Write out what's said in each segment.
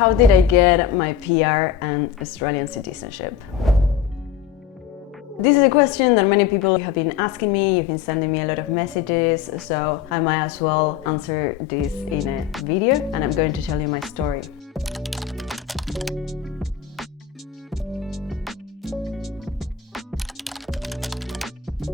How did I get my PR and Australian citizenship? This is a question that many people have been asking me. You've been sending me a lot of messages, so I might as well answer this in a video, and I'm going to tell you my story.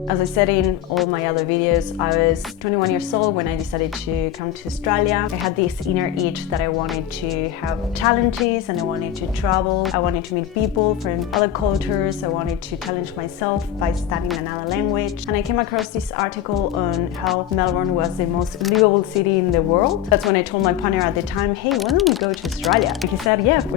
As I said in all my other videos, I was 21 years old when I decided to come to Australia. I had this inner itch that I wanted to have challenges and I wanted to travel. I wanted to meet people from other cultures. I wanted to challenge myself by studying another language. And I came across this article on how Melbourne was the most livable city in the world. That's when I told my partner at the time, hey, why don't we go to Australia? And he said, yeah, for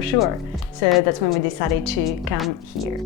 sure. So that's when we decided to come here.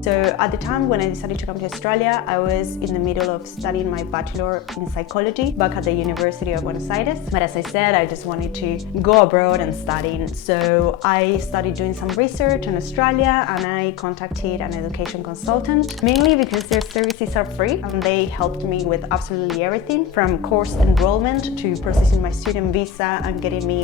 So at the time when I decided to come to Australia, I was in the middle of studying my bachelor in psychology back at the University of Buenos Aires. But as I said, I just wanted to go abroad and study. So I started doing some research in Australia and I contacted an education consultant, mainly because their services are free and they helped me with absolutely everything from course enrollment to processing my student visa and getting me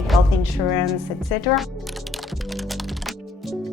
health insurance, etc.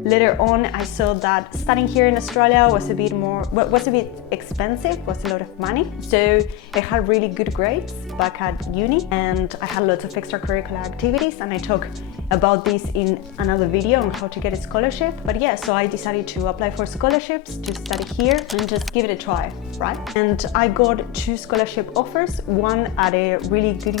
Later on, I saw that studying here in Australia was a bit expensive, was a lot of money. So I had really good grades back at uni and I had lots of extracurricular activities, and I talk about this in another video on how to get a scholarship. But yeah, so I decided to apply for scholarships to study here and just give it a try, right? And I got 2 scholarship offers, one at a really good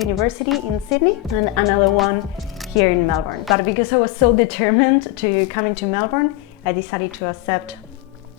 university in Sydney and another one here in Melbourne. But because I was so determined to come into Melbourne, I decided to accept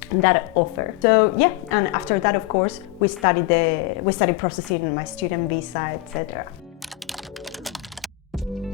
that offer. So yeah, and after that, of course, we started processing my student visa, etc.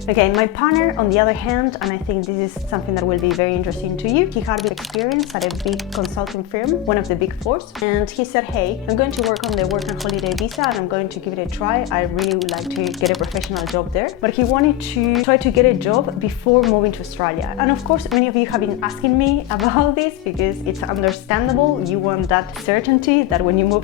Okay, my partner, on the other hand, and I think this is something that will be very interesting to you, he had experience at a big consulting firm, one of the big 4s, and he said, hey, I'm going to work on the work and holiday visa and I'm going to give it a try. I really would like to get a professional job there. But he wanted to try to get a job before moving to Australia. And of course, many of you have been asking me about this because it's understandable. You want that certainty that when you move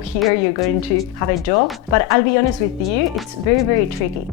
here, you're going to have a job. But I'll be honest with you, it's very, very tricky.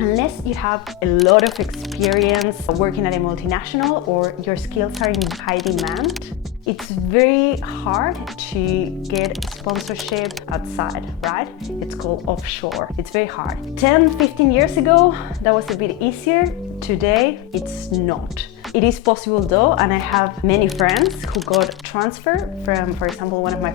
Unless you have a lot of experience working at a multinational or your skills are in high demand, it's very hard to get sponsorship outside, right? It's called offshore. It's very hard. 10, 15 years ago, that was a bit easier. Today, it's not. It is possible though, and I have many friends who got transferred from, for example, one of my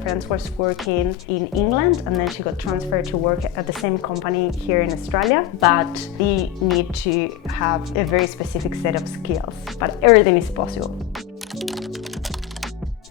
friends was working in England and then she got transferred to work at the same company here in Australia, but they need to have a very specific set of skills, but everything is possible.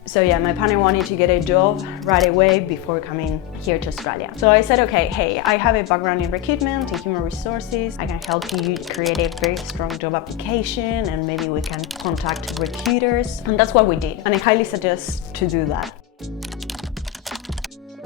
So yeah, my partner wanted to get a job right away before coming here to Australia. So I said, okay, hey, I have a background in recruitment, in human resources. I can help you create a very strong job application and maybe we can contact recruiters. And that's what we did. And I highly suggest to do that.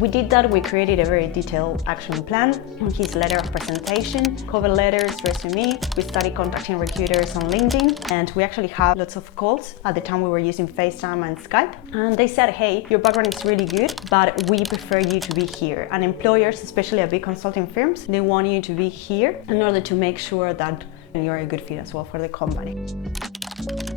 We did that. We created a very detailed action plan, his letter of presentation, cover letters, resume. We started contacting recruiters on LinkedIn and we actually have lots of calls. At the time we were using FaceTime and Skype, and they said, hey, your background is really good, but we prefer you to be here. And employers, especially at big consulting firms, they want you to be here in order to make sure that you're a good fit as well for the company.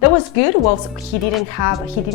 That was good. Well, he didn't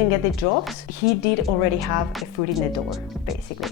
get the jobs. He did already have a foot in the door, basically.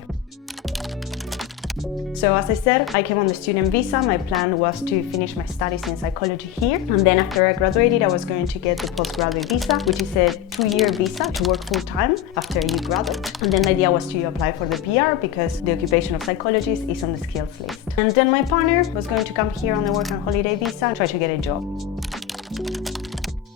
So as I said, I came on the student visa. My plan was to finish my studies in psychology here. And then after I graduated, I was going to get the postgraduate visa, which is a 2-year visa to work full-time after you graduate. And then the idea was to apply for the PR because the occupation of psychologist is on the skills list. And then my partner was going to come here on the work and holiday visa and try to get a job.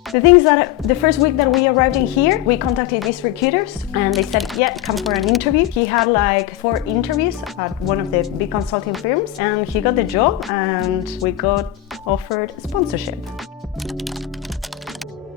The thing is that the first week that we arrived in here, we contacted these recruiters and they said, yeah, come for an interview. He had like 4 interviews at one of the big consulting firms and he got the job and we got offered sponsorship.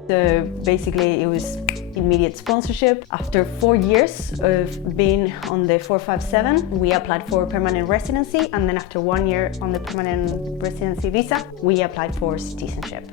So basically it was immediate sponsorship. After 4 years of being on the 457, we applied for permanent residency, and then after 1 year on the permanent residency visa, we applied for citizenship.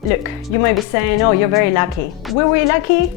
Look, you might be saying, oh, you're very lucky. Were we lucky?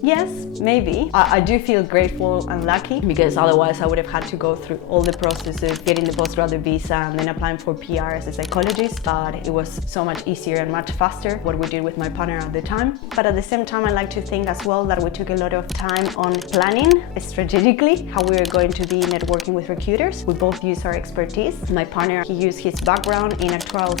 Yes, maybe. I do feel grateful and lucky because otherwise I would have had to go through all the process of getting the postgraduate visa and then applying for PR as a psychologist, but it was so much easier and much faster what we did with my partner at the time. But at the same time, I like to think as well that we took a lot of time on planning strategically how we were going to be networking with recruiters. We both use our expertise. My partner, he used his background in actuarial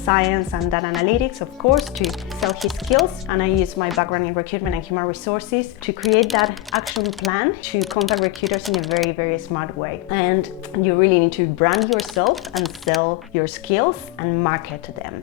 science and data analytics, of course, to sell his skills, and I used my background in recruitment and human resources to create that action plan to contact recruiters in a very, very smart way. And you really need to brand yourself and sell your skills and market them.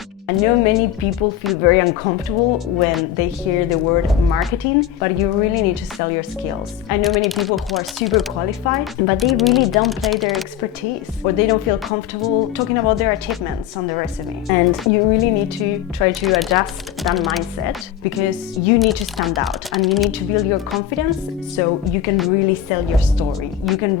I know many people feel very uncomfortable when they hear the word marketing, but you really need to sell your skills. I know many people who are super qualified, but they really downplay their expertise, or they don't feel comfortable talking about their achievements on the resume. And you really need to try to adjust that mindset, because you need to stand out and you need to build your confidence so you can really sell your story. You can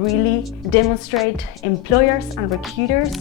really demonstrate employers and recruiters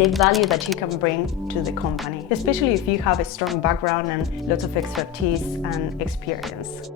the value that you can bring to the company, especially if you have a strong background and lots of expertise and experience.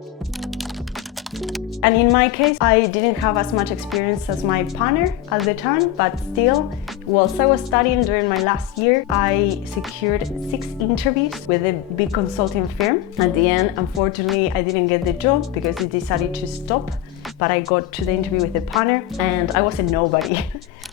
And in my case, I didn't have as much experience as my partner at the time, but still, whilst I was studying during my last year, I secured 6 interviews with a big consulting firm. At the end, unfortunately, I didn't get the job because it decided to stop, but I got to the interview with the partner and I was a nobody.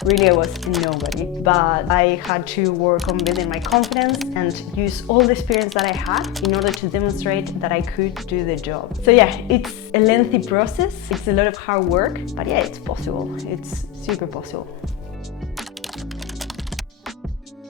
Really, I was a nobody, but I had to work on building my confidence and use all the experience that I had in order to demonstrate that I could do the job. So yeah, it's a lengthy process, it's a lot of hard work, but yeah, it's possible, it's super possible.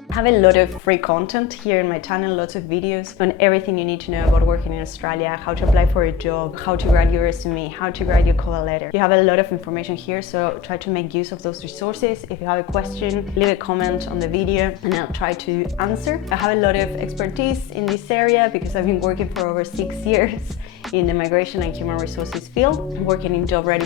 I have a lot of free content here in my channel, lots of videos on everything you need to know about working in Australia, how to apply for a job, how to write your resume, how to write your cover letter. You have a lot of information here, so try to make use of those resources. If you have a question, leave a comment on the video and I'll try to answer. I have a lot of expertise in this area because I've been working for over 6 years in the migration and human resources field, working in job-ready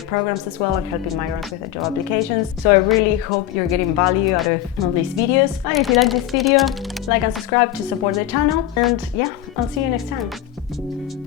programs as well and helping migrants with their job applications. So I really hope you're getting value out of all these videos. And if you like this video, like and subscribe to support the channel. And yeah, I'll see you next time.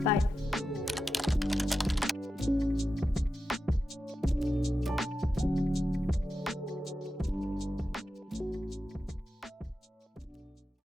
Bye.